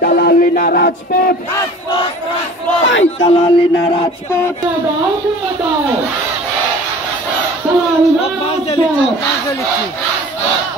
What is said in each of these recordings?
দালালি না রাজপথ, দালালি না রাজপথ।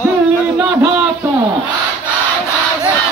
দিল্লি না ঢাকা,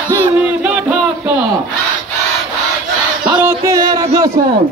দিল্লি না ঢাকা, ভারতের আগ্রাসন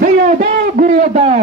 ভেঙে দাও, ঘুরিয়ে দাও,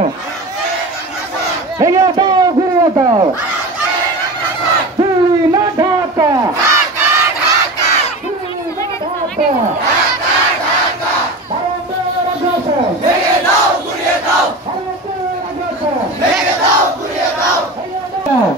ভেঙে দাও, ঘুরিয়ে দাও। দিল্লি না ঢাকা, দিল্লি না ঢাকা, ভারতের আগ্রাসন ভেঙে দাও, ঘুরিয়ে দাও, ভারতের আগ্রাসন ভেঙে দাও, ঘুরিয়ে দাও, ভেঙে দাও।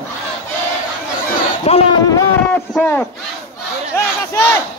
দালালি না রাজপথ,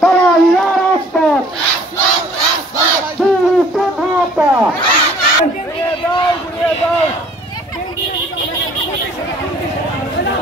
দালালি না রাজপথ, দিল্লি না ঢাকা।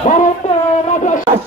ভারতের আগ্রাসন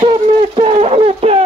তুমি কে, আমি কে?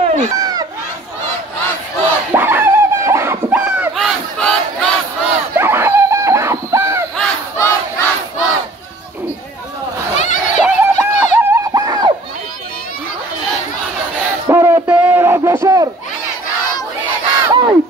ভারতের অগ্রসর,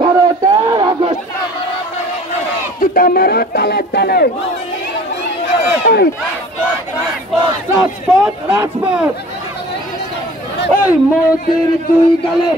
ভারতের অগ্রসর, জুতা মারা তালে তালে। রাজপথ, রাজপথ, ওই মোদির দুই গালে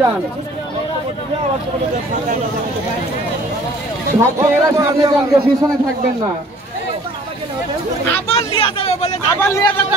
যান। আপনারা সামনে যান, পিছনে থাকবেন না। আবার লিয়া যাবে বলে, আবার লিয়া যাবে।